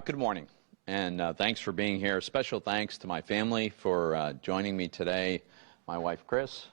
Good morning, and thanks for being here. Special thanks to my family for joining me today. My wife, Chris,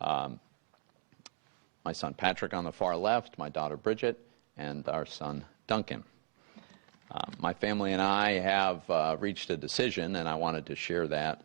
my son, Patrick, on the far left, my daughter, Bridget, and our son, Duncan. My family and I have reached a decision, and I wanted to share that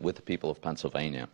with the people of Pennsylvania.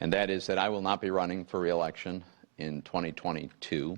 And that is that I will not be running for re-election in 2022,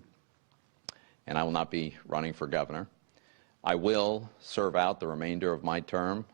and I will not be running for governor. I will serve out the remainder of my term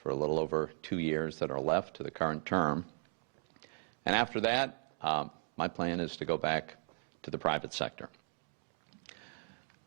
for a little over 2 years that are left to the current term. And after that, my plan is to go back to the private sector.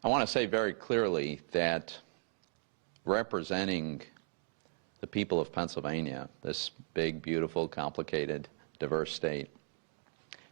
I want to say very clearly that representing the people of Pennsylvania, this big, beautiful, complicated, diverse state,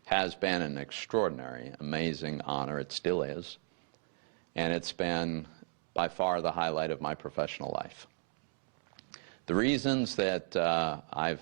has been an extraordinary, amazing honor. It still is. And it's been by far the highlight of my professional life. The reasons that I've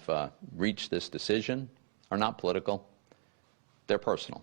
reached this decision are not political, they're personal.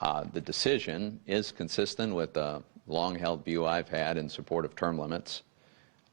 The decision is consistent with the long-held view I've had in support of term limits.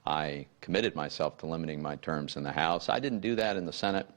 I committed myself to limiting my terms in the House. I didn't do that in the Senate,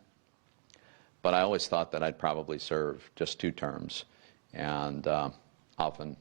but I always thought that I'd probably serve just 2 terms, and often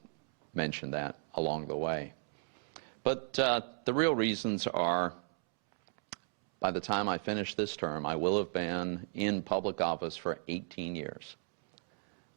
mentioned that along the way. But the real reasons are, by the time I finish this term, I will have been in public office for 18 years.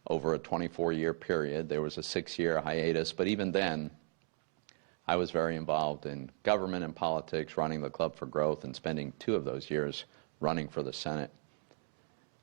Over a 24-year period. There was a 6-year hiatus, but even then, I was very involved in government and politics, running the Club for Growth, and spending 2 of those years running for the Senate.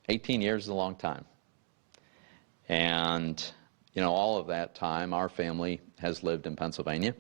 18 years is a long time. And you know, all of that time, our family has lived in Pennsylvania.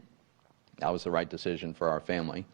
That was the right decision for our family.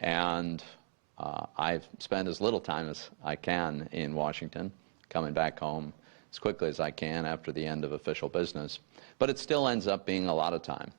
And I've spent as little time as I can in Washington, coming back home as quickly as I can after the end of official business. But it still ends up being a lot of time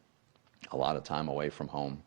away from home.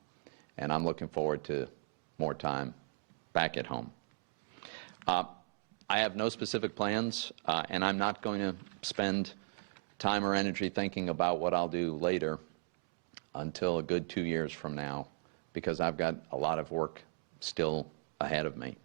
And I'm looking forward to more time back at home. I have no specific plans, and I'm not going to spend time or energy thinking about what I'll do later until a good 2 years from now, because I've got a lot of work still ahead of me.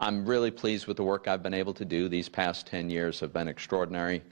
I'm really pleased with the work I've been able to do. These past 10 years have been extraordinary.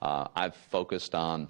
I've focused on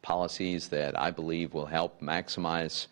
policies that I believe will help maximize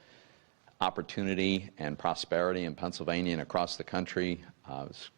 opportunity and prosperity in Pennsylvania and across the country. I was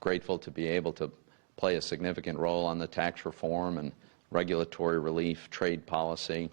grateful to be able to play a significant role on the tax reform and regulatory relief, trade policy.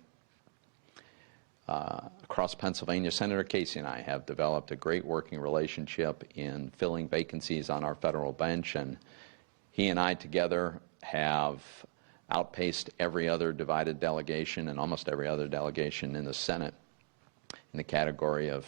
Across Pennsylvania, Senator Casey and I have developed a great working relationship in filling vacancies on our federal bench, and he and I together have outpaced every other divided delegation and almost every other delegation in the Senate in the category of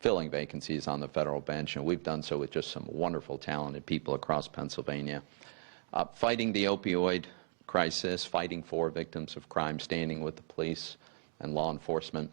filling vacancies on the federal bench, and we've done so with just some wonderful, talented people across Pennsylvania. Fighting the opioid crisis, fighting for victims of crime, standing with the police and law enforcement.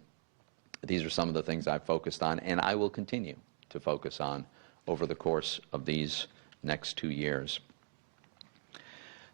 These are some of the things I've focused on, and I will continue to focus on over the course of these next 2 years.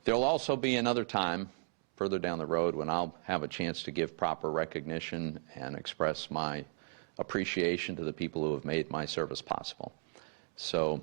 There will also be another time further down the road when I'll have a chance to give proper recognition and express my appreciation to the people who have made my service possible. So,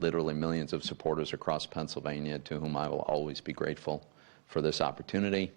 literally millions of supporters across Pennsylvania to whom I will always be grateful for this opportunity.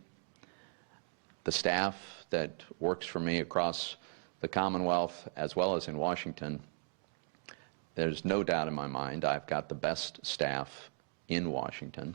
The staff that works for me across the Commonwealth as well as in Washington, there's no doubt in my mind I've got the best staff in Washington.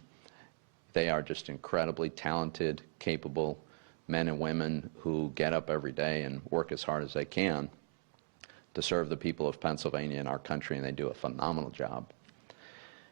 They are just incredibly talented, capable men and women who get up every day and work as hard as they can to serve the people of Pennsylvania and our country, and they do a phenomenal job.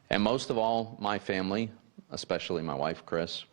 And most of all, my family, especially my wife, Chris,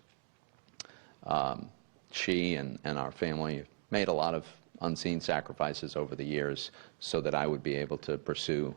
she and our family made a lot of unseen sacrifices over the years so that I would be able to pursue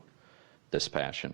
this passion.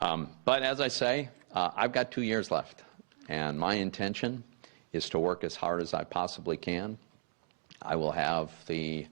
But as I say, I've got 2 years left, and my intention is to work as hard as I possibly can. I will have the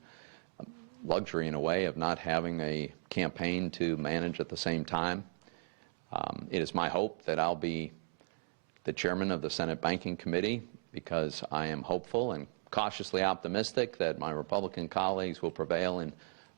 luxury, in a way, of not having a campaign to manage at the same time. It is my hope that I'll be the chairman of the Senate Banking Committee, because I am hopeful and cautiously optimistic that my Republican colleagues will prevail in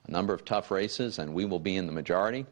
a number of tough races, and we will be in the majority.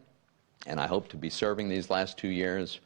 And I hope to be serving these last 2 years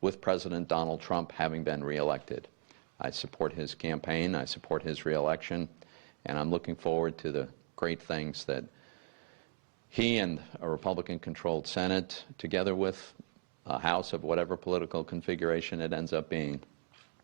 with President Donald Trump having been reelected. I support his campaign, I support his reelection, and I'm looking forward to the great things that he and a Republican-controlled Senate, together with a House of whatever political configuration it ends up being,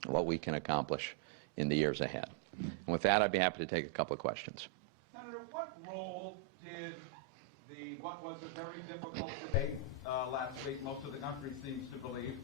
what we can accomplish in the years ahead. And with that, I'd be happy to take a couple of questions. Senator, what role did what was a very difficult debate last week, most of the country seems to believe,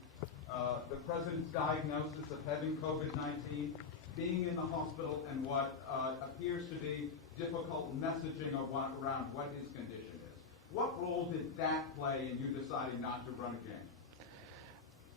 the president's diagnosis of having COVID-19, being in the hospital, and what appears to be difficult messaging around what his condition is? What role did that play in you deciding not to run again?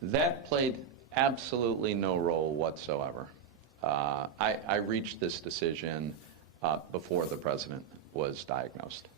That played absolutely no role whatsoever. I reached this decision before the president was diagnosed.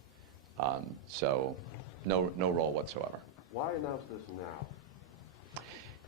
So no role whatsoever. Why announce this now?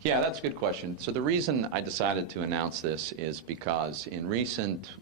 Yeah, that's a good question. So the reason I decided to announce this is because in recent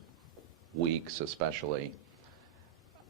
weeks especially,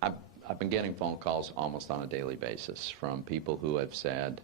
I've been getting phone calls almost on a daily basis from people who have said,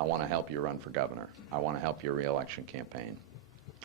I want to help you run for governor. I want to help your reelection campaign.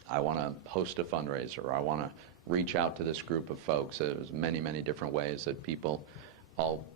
I want to host a fundraiser. I want to reach out to this group of folks. There's many, many different ways that people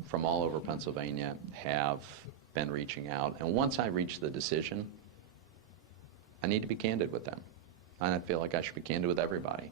from all over Pennsylvania have been reaching out. And once I reach the decision, I need to be candid with them. And I feel like I should be candid with everybody.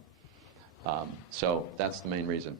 So that's the main reason.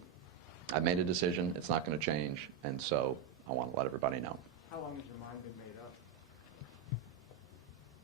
I've made a decision. It's not going to change. And so I want to let everybody know. How long has your mind been made up?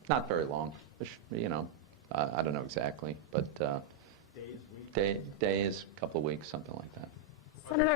Not very long. You know, I don't know exactly, but Days, weeks? days, couple of weeks, something like that.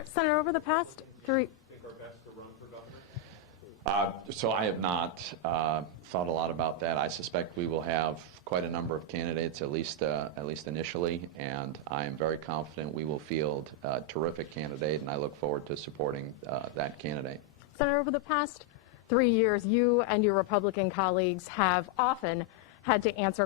Senator, over the past 3... Think are best to run for governor? So I have not thought a lot about that. I suspect we will have quite a number of candidates, at least initially, and I am very confident we will field a terrific candidate, and I look forward to supporting that candidate. Senator, over the past 3 years, you and your Republican colleagues have often had to answer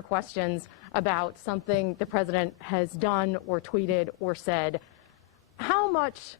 questions about something the president has done or tweeted or said. How much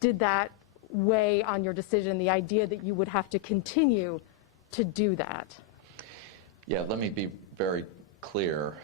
did that weigh on your decision, the idea that you would have to continue to do that? Yeah, let me be very clear.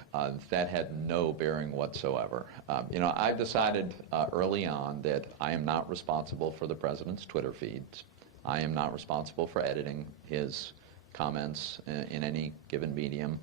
That had no bearing whatsoever. You know, I've decided early on that I am not responsible for the president's Twitter feeds. I am not responsible for editing his comments in any given medium.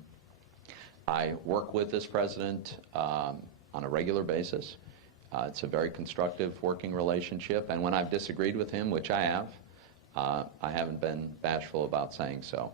I work with this president on a regular basis. It's a very constructive working relationship, and when I've disagreed with him, which I have, I haven't been bashful about saying so.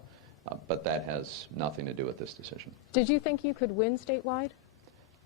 But that has nothing to do with this decision. Did you think you could win statewide?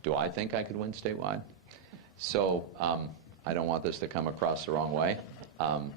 Do I think I could win statewide? So I don't want this to come across the wrong way, but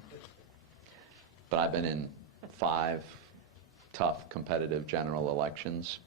I've been in 5 tough competitive general elections,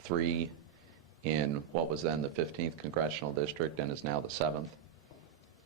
3 in what was then the 15th congressional district and is now the 7th,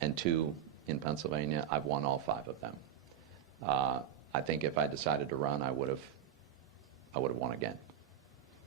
and 2 in Pennsylvania. I've won all 5 of them. I think if I decided to run, I would have won again.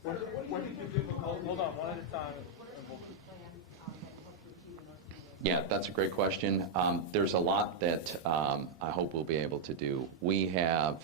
What did you difficult? Hold on, one at a time. Yeah, that's a great question. There's a lot that I hope we'll be able to do. We have,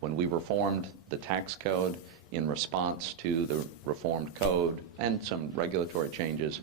when we reformed the tax code in response to the reformed code and some regulatory changes,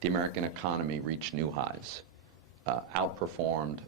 the American economy reached new highs, outperformed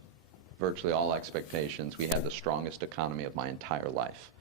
virtually all expectations. We had the strongest economy of my entire life.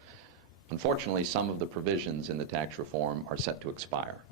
Unfortunately, some of the provisions in the tax reform are set to expire.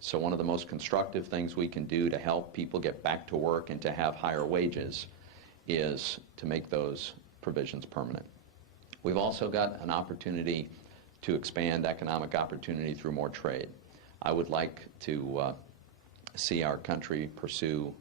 So one of the most constructive things we can do to help people get back to work and to have higher wages is to make those provisions permanent. We've also got an opportunity to expand economic opportunity through more trade. I would like to see our country pursue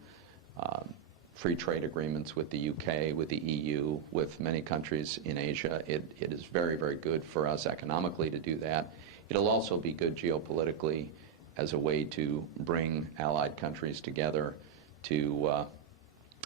free trade agreements with the UK, with the EU, with many countries in Asia. It is very, very good for us economically to do that. It'll also be good geopolitically as a way to bring allied countries together to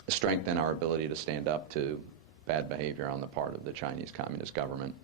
strengthen our ability to stand up to bad behavior on the part of the Chinese Communist government.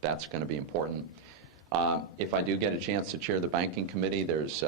That's going to be important. If I do get a chance to chair the Banking Committee, there's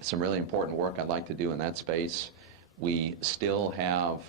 some really important work I'd like to do in that space. We still have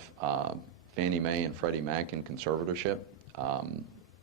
Fannie Mae and Freddie Mac in conservatorship.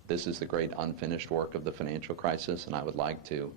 This is the great unfinished work of the financial crisis, and I would like to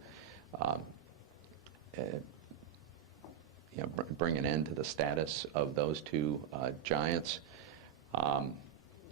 bring an end to the status of those two giants.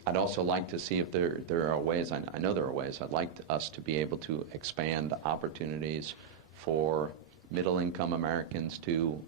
I'd also like to see if there are ways, I know there are ways, I'd like us to be able to expand opportunities for middle-income Americans to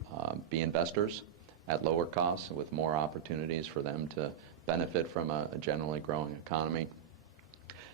be investors at lower costs with more opportunities for them to benefit from a generally growing economy.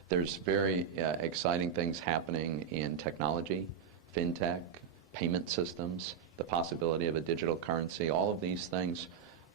There's very exciting things happening in technology, fintech, payment systems, the possibility of a digital currency. All of these things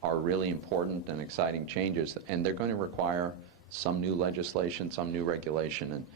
are really important and exciting changes, and they're going to require some new legislation, some new regulation, and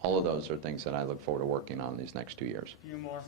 all of those are things that I look forward to working on these next 2 years. A few more.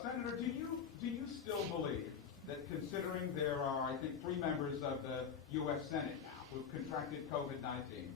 Senator, do you still believe that, considering there are, I think, 3 members of the U.S. Senate now who've contracted COVID-19,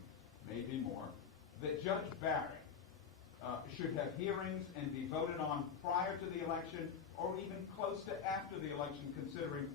maybe more, that Judge Barrett should have hearings and be voted on prior to the election or even close to after the election, considering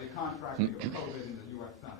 the contracting of COVID in the U.S. Senate?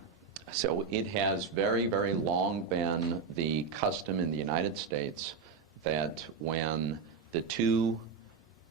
So it has very, very long been the custom in the United States that when the 2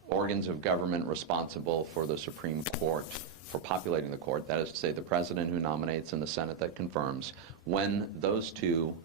organs of government responsible for the Supreme Court, for populating the court, that is to say the president who nominates and the Senate that confirms, when those 2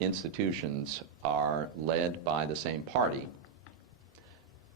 institutions are led by the same party,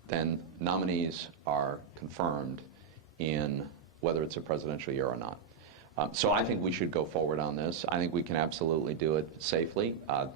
then nominees are confirmed in whether it's a presidential year or not. So I think we should go forward on this. I think we can absolutely do it safely. I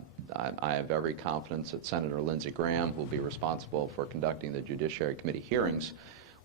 have every confidence that Senator Lindsey Graham, who will be responsible for conducting the Judiciary Committee hearings,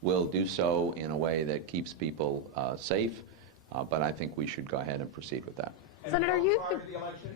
will do so in a way that keeps people safe, but I think we should go ahead and proceed with that. And Senator, vote prior to the election?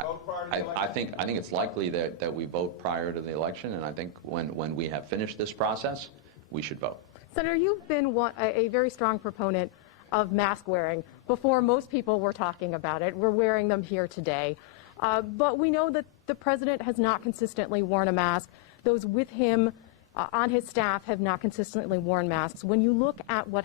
Vote prior to the election? I think it's likely that we vote prior to the election, and I think when we have finished this process, we should vote. Senator, you've been a very strong proponent of mask wearing. Before most people were talking about it, we're wearing them here today. But we know that the president has not consistently worn a mask. Those with him on his staff have not consistently worn masks. When you look at what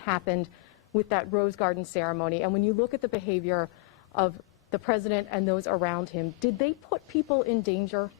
happened with that Rose Garden ceremony, and when you look at the behavior of the president and those around him, did they put people in danger?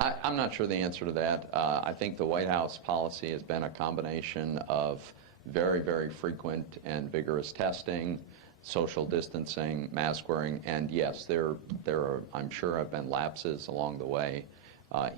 I'm not sure the answer to that. I think the White House policy has been a combination of very, very frequent and vigorous testing, social distancing, mask wearing, and yes, there are, I'm sure, have been lapses along the way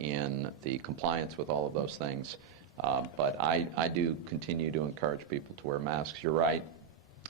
in the compliance with all of those things. But I do continue to encourage people to wear masks. You're right.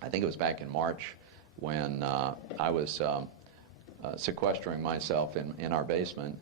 I think it was back in March when I was sequestering myself in our basement,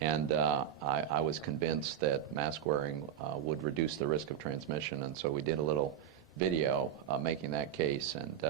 and I was convinced that mask wearing would reduce the risk of transmission, and so we did a little video making that case, and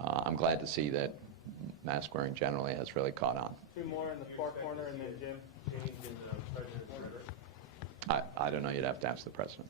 I'm glad to see that mask wearing generally has really caught on. 2 more in the far corner, and then Jim. Change in the president's order. I don't know. You'd have to ask the president.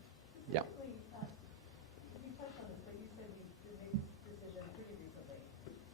Yeah. You touched on this, but you said you made this decision pretty recently.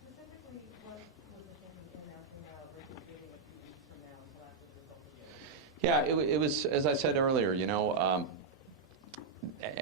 Specifically, what was the thinking in announcing now versus waiting a few weeks from now until after the results of the election? Yeah, it was, as I said earlier,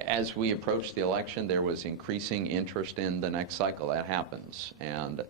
as we approached the election, there was increasing interest in the next cycle. That happens. And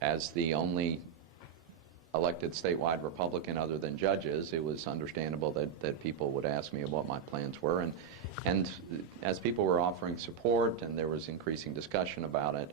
as the only elected statewide Republican other than judges, it was understandable that people would ask me what my plans were. And as people were offering support and there was increasing discussion about it,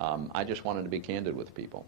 I just wanted to be candid with people.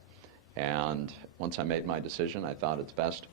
And once I made my decision, I thought it's best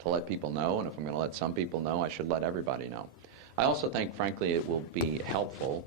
to let people know, and if I'm going to let some people know, I should let everybody know. I also think, frankly, it will be helpful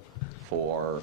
for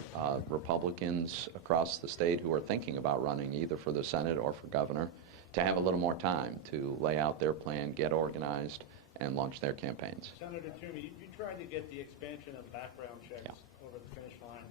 Republicans across the state who are thinking about running either for the Senate or for governor to have a little more time to lay out their plan, get organized, and launch their campaigns. Senator Toomey, you tried to get the expansion of background checks over the finish line.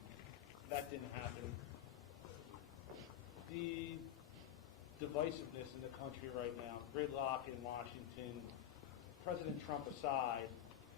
That didn't happen. The divisiveness in the country right now, gridlock in Washington, President Trump aside,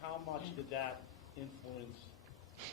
how much did that influence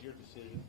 your decision?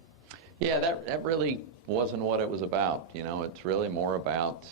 Yeah, that really wasn't what it was about. It's really more about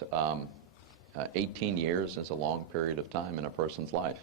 18 years is a long period of time in a person's life.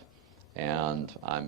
And I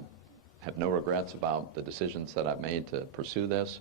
have no regrets about the decisions that I've made to pursue this.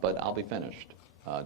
But I'll be finished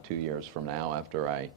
2 years from now after I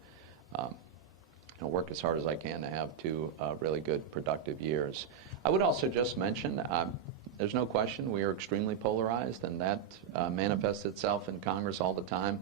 work as hard as I can to have 2 really good, productive years. I would also just mention, there's no question we are extremely polarized, and that manifests itself in Congress all the time.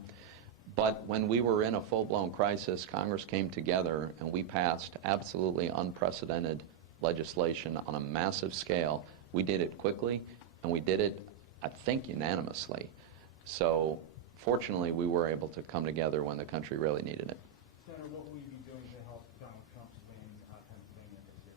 But when we were in a full-blown crisis, Congress came together and we passed absolutely unprecedented legislation on a massive scale. We did it quickly, and we did it, I think, unanimously. So fortunately, we were able to come together when the country really needed it. Senator, what will you be doing to help Donald Trump's win Pennsylvania this year?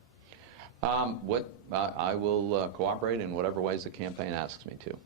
I will cooperate in whatever ways the campaign asks me to.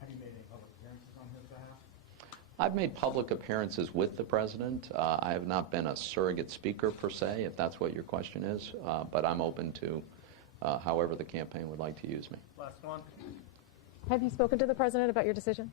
Have you made any public appearances on his behalf? I've made public appearances with the president. I have not been a surrogate speaker per se, if that's what your question is, but I'm open to however the campaign would like to use me. Last one. Have you spoken to the president about your decision?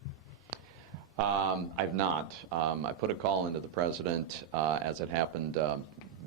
I've not. I put a call into the president as it happened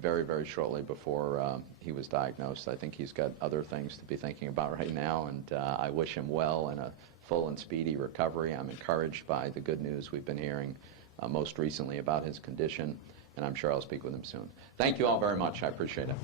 very, very shortly before he was diagnosed. I think he's got other things to be thinking about right now, and I wish him well in a full and speedy recovery. I'm encouraged by the good news we've been hearing most recently about his condition, and I'm sure I'll speak with him soon. Thank you all very much. I appreciate it.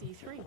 C3.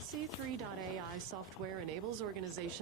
C3.ai software enables organizations